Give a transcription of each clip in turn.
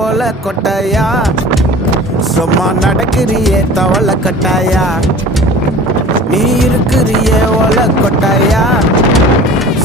ஓலை கொட்டாயா சும்மா நடக்கிறியே தவளை கட்டாயா நீ இருக்கிறியே ஓலை கொட்டாயா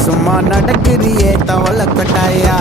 சும்மா நடக்கிறியே தவளை கட்டாயா